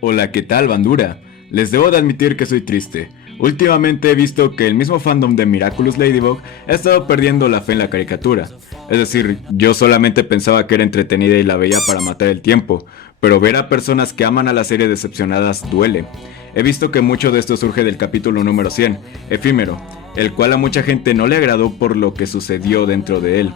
Hola, ¿qué tal, bandura? Les debo de admitir que soy triste. Últimamente he visto que el mismo fandom de Miraculous Ladybug ha estado perdiendo la fe en la caricatura. Es decir, yo solamente pensaba que era entretenida y la veía para matar el tiempo, pero ver a personas que aman a la serie decepcionadas duele. He visto que mucho de esto surge del capítulo número 100, Efímero, el cual a mucha gente no le agradó por lo que sucedió dentro de él.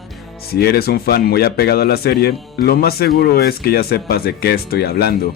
Si eres un fan muy apegado a la serie, lo más seguro es que ya sepas de qué estoy hablando.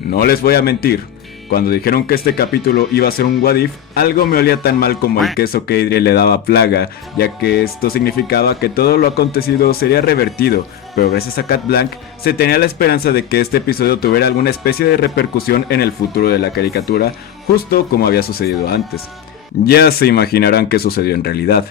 No les voy a mentir, cuando dijeron que este capítulo iba a ser un what if, algo me olía tan mal como el queso que Adrien le daba Plaga, ya que esto significaba que todo lo acontecido sería revertido, pero gracias a Cat Blanc se tenía la esperanza de que este episodio tuviera alguna especie de repercusión en el futuro de la caricatura, justo como había sucedido antes. Ya se imaginarán qué sucedió en realidad.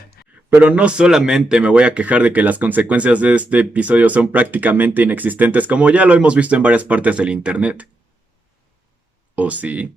Pero no solamente me voy a quejar de que las consecuencias de este episodio son prácticamente inexistentes, como ya lo hemos visto en varias partes del internet. ¿O sí?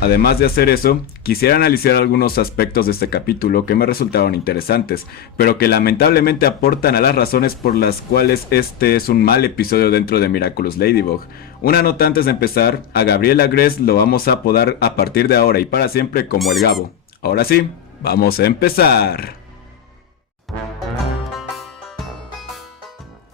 Además de hacer eso, quisiera analizar algunos aspectos de este capítulo que me resultaron interesantes, pero que lamentablemente aportan a las razones por las cuales este es un mal episodio dentro de Miraculous Ladybug. Una nota antes de empezar, a Gabriel Agreste lo vamos a apodar a partir de ahora y para siempre como el Gabo. Ahora sí, vamos a empezar.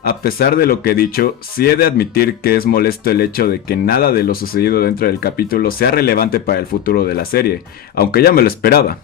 A pesar de lo que he dicho, sí he de admitir que es molesto el hecho de que nada de lo sucedido dentro del capítulo sea relevante para el futuro de la serie, aunque ya me lo esperaba.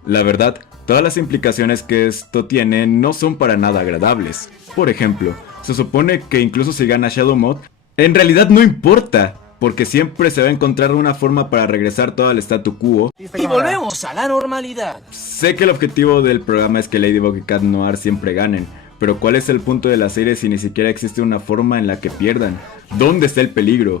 La verdad, todas las implicaciones que esto tiene no son para nada agradables. Por ejemplo, se supone que incluso si gana Shadowmoth, en realidad no importa, porque siempre se va a encontrar una forma para regresar todo al statu quo. Y volvemos a la normalidad. Sé que el objetivo del programa es que Ladybug y Cat Noir siempre ganen, pero ¿cuál es el punto de la serie si ni siquiera existe una forma en la que pierdan? ¿Dónde está el peligro?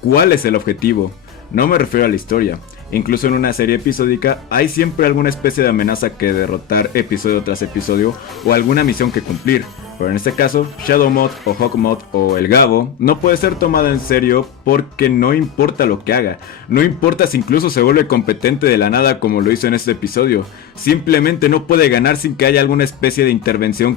¿Cuál es el objetivo? No me refiero a la historia. Incluso en una serie episódica hay siempre alguna especie de amenaza que derrotar episodio tras episodio o alguna misión que cumplir. Pero en este caso, Shadowmoth o Hawkmoth o el Gabo no puede ser tomado en serio porque no importa lo que haga. No importa si incluso se vuelve competente de la nada como lo hizo en este episodio. Simplemente no puede ganar sin que haya alguna especie de intervención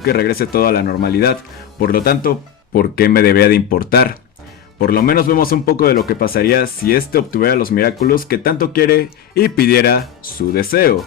que regrese todo a la normalidad. Por lo tanto, ¿por qué me debería de importar? Por lo menos vemos un poco de lo que pasaría si este obtuviera los Miraculous que tanto quiere y pidiera su deseo.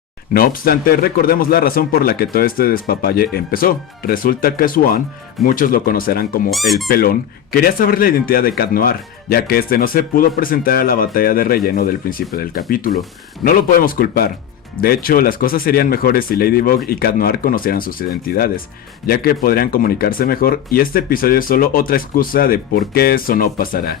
No obstante, recordemos la razón por la que todo este despapalle empezó. Resulta que Swan, muchos lo conocerán como el Pelón, quería saber la identidad de Cat Noir, ya que este no se pudo presentar a la batalla de relleno del principio del capítulo. No lo podemos culpar. De hecho, las cosas serían mejores si Ladybug y Cat Noir conocieran sus identidades, ya que podrían comunicarse mejor y este episodio es solo otra excusa de por qué eso no pasará.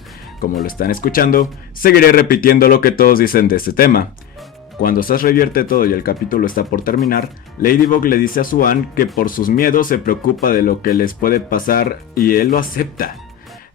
Como lo están escuchando, seguiré repitiendo lo que todos dicen de este tema. Cuando Sash revierte todo y el capítulo está por terminar, Ladybug le dice a Swan que por sus miedos se preocupa de lo que les puede pasar y él lo acepta.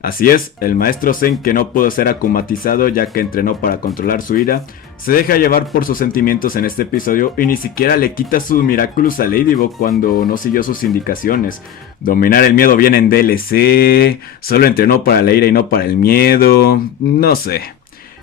Así es, el maestro Zen, que no pudo ser akumatizado ya que entrenó para controlar su ira, se deja llevar por sus sentimientos en este episodio y ni siquiera le quita sus Miraculous a Ladybug cuando no siguió sus indicaciones. Dominar el miedo viene en DLC, solo entrenó para la ira y no para el miedo, no sé.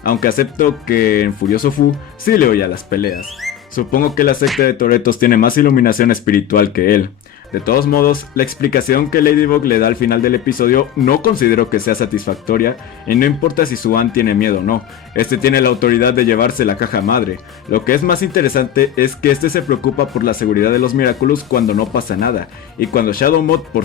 Aunque acepto que en Furioso Fu sí le oía las peleas. Supongo que la secta de Toretos tiene más iluminación espiritual que él. De todos modos, la explicación que Ladybug le da al final del episodio no considero que sea satisfactoria y no importa si Swan tiene miedo o no, este tiene la autoridad de llevarse la caja madre. Lo que es más interesante es que este se preocupa por la seguridad de los Miraculous cuando no pasa nada, y cuando Shadowmoth por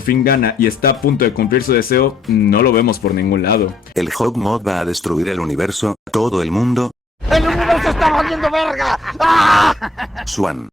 fin gana y está a punto de cumplir su deseo, no lo vemos por ningún lado. El Hawkmoth va a destruir el universo, todo el mundo. ¡El universo está valiendo verga! ¡Ah! Swan.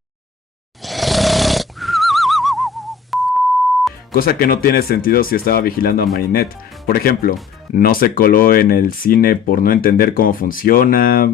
Cosa que no tiene sentido si estaba vigilando a Marinette. Por ejemplo, no se coló en el cine por no entender cómo funciona.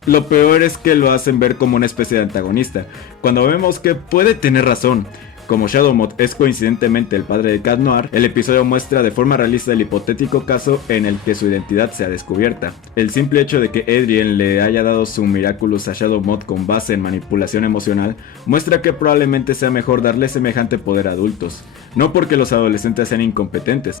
Lo peor es que lo hacen ver como una especie de antagonista, cuando vemos que puede tener razón. Como Shadowmoth es coincidentemente el padre de Cat Noir, el episodio muestra de forma realista el hipotético caso en el que su identidad sea descubierta. El simple hecho de que Adrien le haya dado su Miraculous a Shadowmoth con base en manipulación emocional muestra que probablemente sea mejor darle semejante poder a adultos. No porque los adolescentes sean incompetentes,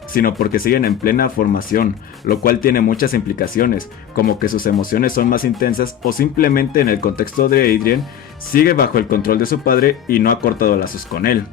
sino porque siguen en plena formación, lo cual tiene muchas implicaciones, como que sus emociones son más intensas o simplemente en el contexto de Adrien, sigue bajo el control de su padre y no ha cortado lazos con él.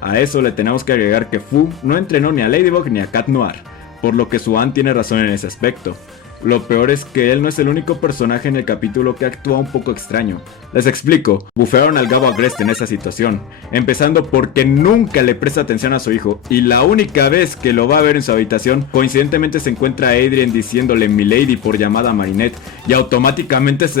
A eso le tenemos que agregar que Fu no entrenó ni a Ladybug ni a Cat Noir, por lo que Swan tiene razón en ese aspecto. Lo peor es que él no es el único personaje en el capítulo que actúa un poco extraño. Les explico, bufearon al Gabo Agreste en esa situación, empezando porque nunca le presta atención a su hijo, y la única vez que lo va a ver en su habitación, coincidentemente se encuentra a Adrien diciéndole Milady por llamada a Marinette, y automáticamente se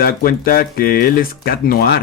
da cuenta que él es Cat Noir.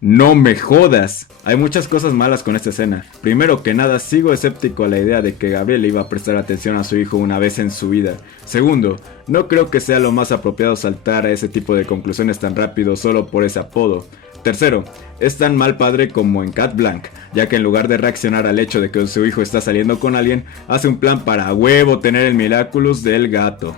No me jodas. Hay muchas cosas malas con esta escena. Primero que nada, sigo escéptico a la idea de que Gabriel iba a prestar atención a su hijo una vez en su vida. Segundo, no creo que sea lo más apropiado saltar a ese tipo de conclusiones tan rápido solo por ese apodo. Tercero, es tan mal padre como en Cat Blanc, ya que en lugar de reaccionar al hecho de que su hijo está saliendo con alguien, hace un plan para a huevo tener el Miraculous del gato.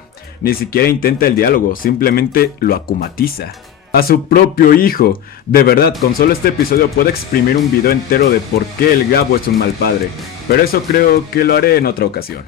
Ni siquiera intenta el diálogo, simplemente lo acumatiza. A su propio hijo. De verdad, con solo este episodio puedo exprimir un video entero de por qué el Gabo es un mal padre, pero eso creo que lo haré en otra ocasión.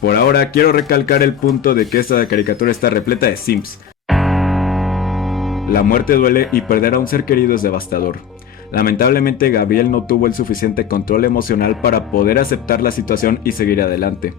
Por ahora quiero recalcar el punto de que esta caricatura está repleta de simps. La muerte duele y perder a un ser querido es devastador. Lamentablemente Gabriel no tuvo el suficiente control emocional para poder aceptar la situación y seguir adelante.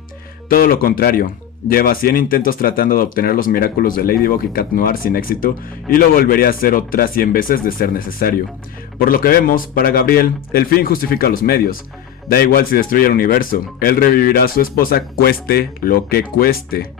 Todo lo contrario. Lleva 100 intentos tratando de obtener los Miraculous de Ladybug y Cat Noir sin éxito, y lo volvería a hacer otras 100 veces de ser necesario. Por lo que vemos, para Gabriel, el fin justifica los medios. Da igual si destruye el universo, él revivirá a su esposa cueste lo que cueste.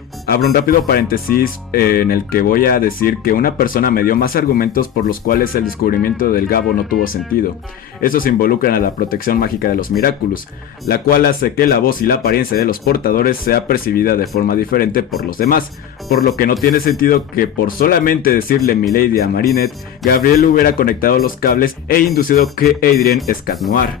Abro un rápido paréntesis en el que voy a decir que una persona me dio más argumentos por los cuales el descubrimiento del Gabo no tuvo sentido. Estos involucran a la protección mágica de los Miraculous, la cual hace que la voz y la apariencia de los portadores sea percibida de forma diferente por los demás, por lo que no tiene sentido que por solamente decirle Milady a Marinette, Gabriel hubiera conectado los cables e inducido que Adrien es Cat Noir,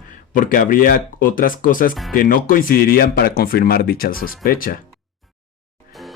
porque habría otras cosas que no coincidirían para confirmar dicha sospecha.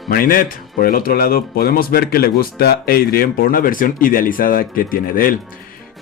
Marinette, por el otro lado, podemos ver que le gusta a Adrien por una versión idealizada que tiene de él,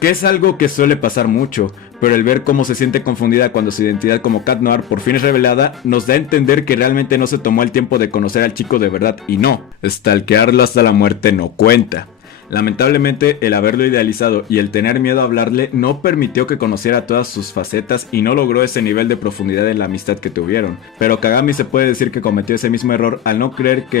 que es algo que suele pasar mucho, pero el ver cómo se siente confundida cuando su identidad como Cat Noir por fin es revelada, nos da a entender que realmente no se tomó el tiempo de conocer al chico de verdad y no, stalkearlo hasta la muerte no cuenta. Lamentablemente, el haberlo idealizado y el tener miedo a hablarle no permitió que conociera todas sus facetas y no logró ese nivel de profundidad en la amistad que tuvieron. Pero Kagami se puede decir que cometió ese mismo error al no creer que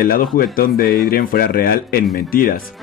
el lado juguetón de Adrien fuera real en mentiras.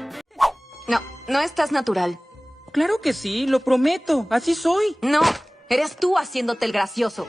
No estás natural. Claro que sí, lo prometo, así soy. No, eres tú haciéndote el gracioso.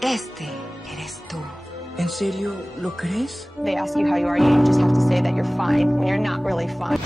Este eres tú. ¿En serio lo crees? They ask you how you are, you just have to say that you're fine when you're not really fine.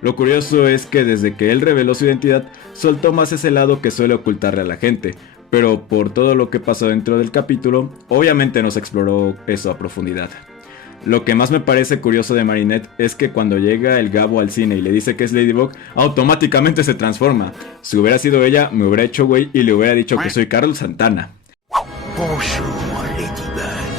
Lo curioso es que desde que él reveló su identidad, soltó más ese lado que suele ocultarle a la gente, pero por todo lo que pasó dentro del capítulo, obviamente no se exploró eso a profundidad. Lo que más me parece curioso de Marinette es que cuando llega el Gabo al cine y le dice que es Ladybug, automáticamente se transforma. Si hubiera sido ella, me hubiera hecho güey y le hubiera dicho que soy Carlos Santana.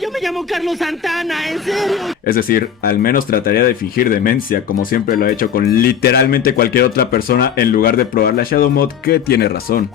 Yo me llamo Carlos Santana, ¿en serio? Es decir, al menos trataría de fingir demencia, como siempre lo ha hecho con literalmente cualquier otra persona, en lugar de probar la Shadow Mod, que tiene razón.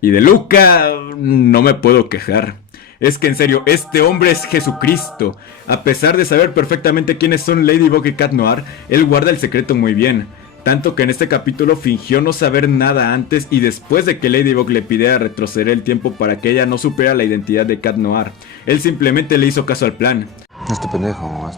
Y de Luca, no me puedo quejar. Es que en serio, este hombre es Jesucristo. A pesar de saber perfectamente quiénes son Ladybug y Cat Noir, él guarda el secreto muy bien. Tanto que en este capítulo fingió no saber nada antes y después de que Ladybug le pidiera retroceder el tiempo para que ella no supiera la identidad de Cat Noir. Él simplemente le hizo caso al plan. Hazte pendejo.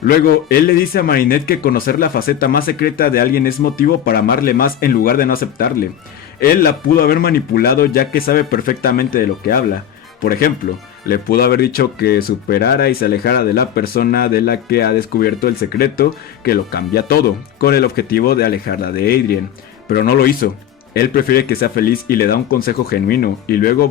Luego, él le dice a Marinette que conocer la faceta más secreta de alguien es motivo para amarle más en lugar de no aceptarle. Él la pudo haber manipulado ya que sabe perfectamente de lo que habla. Por ejemplo, le pudo haber dicho que superara y se alejara de la persona de la que ha descubierto el secreto, que lo cambia todo, con el objetivo de alejarla de Adrien, pero no lo hizo. Él prefiere que sea feliz y le da un consejo genuino, y luego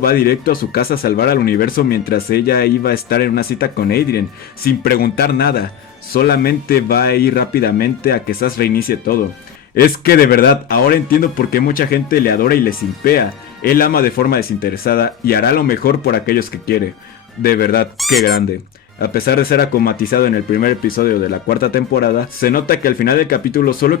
va directo a su casa a salvar al universo mientras ella iba a estar en una cita con Adrien, sin preguntar nada, solamente va a ir rápidamente a que Sash reinicie todo. Es que de verdad, ahora entiendo por qué mucha gente le adora y le simpea. Él ama de forma desinteresada y hará lo mejor por aquellos que quiere. De verdad, qué grande. A pesar de ser acomatizado en el primer episodio de la 4ª temporada, se nota que al final del capítulo solo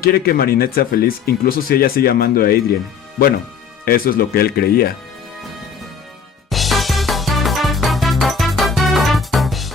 quiere que Marinette sea feliz, incluso si ella sigue amando a Adrien. Bueno, eso es lo que él creía.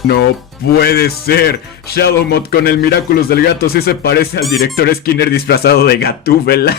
No puede ser. Shadow Mod con el Miraculous del gato sí se parece al director Skinner disfrazado de Gatúbela.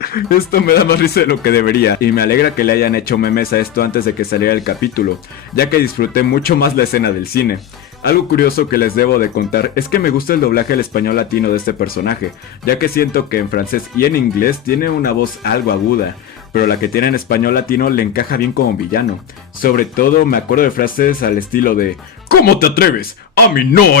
Esto me da más risa de lo que debería, y me alegra que le hayan hecho memes a esto antes de que saliera el capítulo, ya que disfruté mucho más la escena del cine. Algo curioso que les debo de contar es que me gusta el doblaje al español latino de este personaje, ya que siento que en francés y en inglés tiene una voz algo aguda, pero la que tiene en español latino le encaja bien como villano. Sobre todo me acuerdo de frases al estilo de ¿cómo te atreves? ¡A mí no,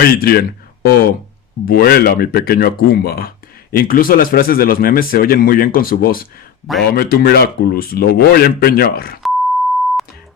Adrien! O vuela, mi pequeño Akuma. Incluso las frases de los memes se oyen muy bien con su voz. Dame tu Miraculous, lo voy a empeñar.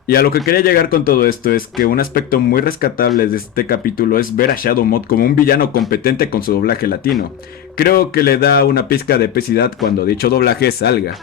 Y a lo que quería llegar con todo esto es que un aspecto muy rescatable de este capítulo es ver a Shadow Mod como un villano competente con su doblaje latino. Creo que le da una pizca de epicidad cuando dicho doblaje salga.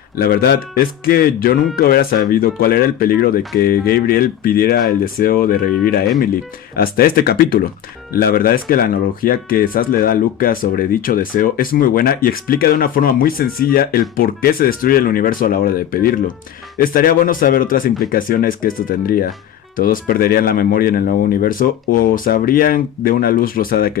La verdad es que yo nunca hubiera sabido cuál era el peligro de que Gabriel pidiera el deseo de revivir a Emily, hasta este capítulo. La verdad es que la analogía que Sass le da a Lucas sobre dicho deseo es muy buena y explica de una forma muy sencilla el por qué se destruye el universo a la hora de pedirlo. Estaría bueno saber otras implicaciones que esto tendría. ¿Todos perderían la memoria en el nuevo universo o sabrían de una luz rosada que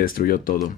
destruyó todo?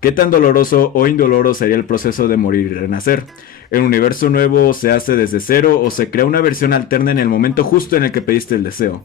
¿Qué tan doloroso o indoloro sería el proceso de morir y renacer? ¿El universo nuevo se hace desde cero o se crea una versión alterna en el momento justo en el que pediste el deseo?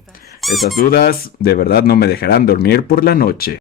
Esas dudas de verdad no me dejarán dormir por la noche.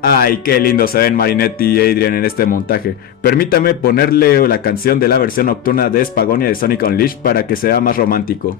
Ay, qué lindo se ven Marinette y Adrien en este montaje. Permítame ponerle la canción de la versión nocturna de Spagonia de Sonic Unleashed para que sea más romántico.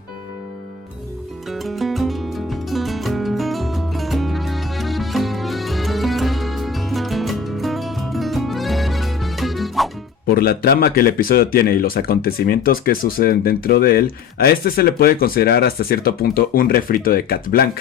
Por la trama que el episodio tiene y los acontecimientos que suceden dentro de él, a este se le puede considerar hasta cierto punto un refrito de Cat Blanc.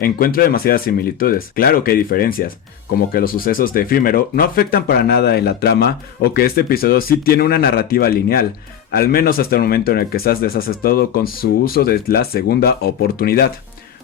Encuentro demasiadas similitudes, claro que hay diferencias, como que los sucesos de Efímero no afectan para nada en la trama, o que este episodio sí tiene una narrativa lineal, al menos hasta el momento en el que Sass deshace todo con su uso de la segunda oportunidad.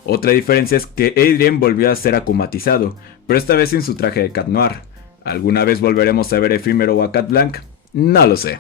Otra diferencia es que Adrien volvió a ser akumatizado, pero esta vez sin su traje de Cat Noir. ¿Alguna vez volveremos a ver Efímero o a Cat Blanc? No lo sé.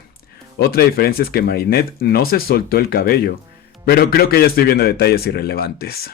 Otra diferencia es que Marinette no se soltó el cabello, pero creo que ya estoy viendo detalles irrelevantes.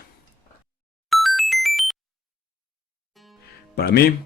Para mí,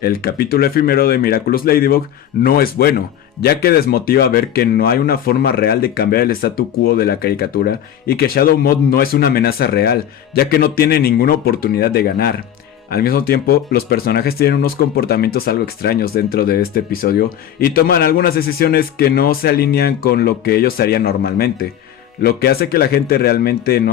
el capítulo efímero de Miraculous Ladybug no es bueno, ya que desmotiva ver que no hay una forma real de cambiar el statu quo de la caricatura y que Shadow Mod no es una amenaza real, ya que no tiene ninguna oportunidad de ganar. Al mismo tiempo, los personajes tienen unos comportamientos algo extraños dentro de este episodio y toman algunas decisiones que no se alinean con lo que ellos harían normalmente. Lo que hace que la gente realmente no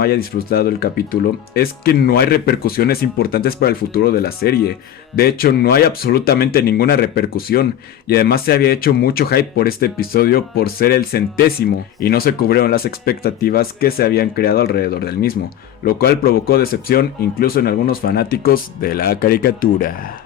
haya disfrutado el capítulo es que no hay repercusiones importantes para el futuro de la serie. De hecho, no hay absolutamente ninguna repercusión, y además se había hecho mucho hype por este episodio por ser el 100º, y no se cubrieron las expectativas que se habían creado alrededor del mismo, lo cual provocó decepción incluso en algunos fanáticos de la caricatura.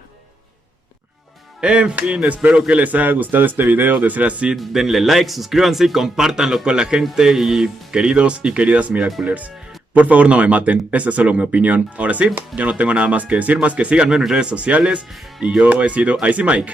En fin, espero que les haya gustado este video. De ser así, denle like, suscríbanse y compártanlo con la gente. Y queridos y queridas Miraculers, por favor no me maten, esa es solo mi opinión. Ahora sí, yo no tengo nada más que decir, más que síganme en mis redes sociales. Y yo he sido Icy Mike.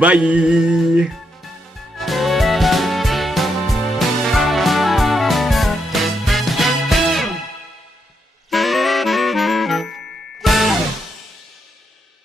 Bye.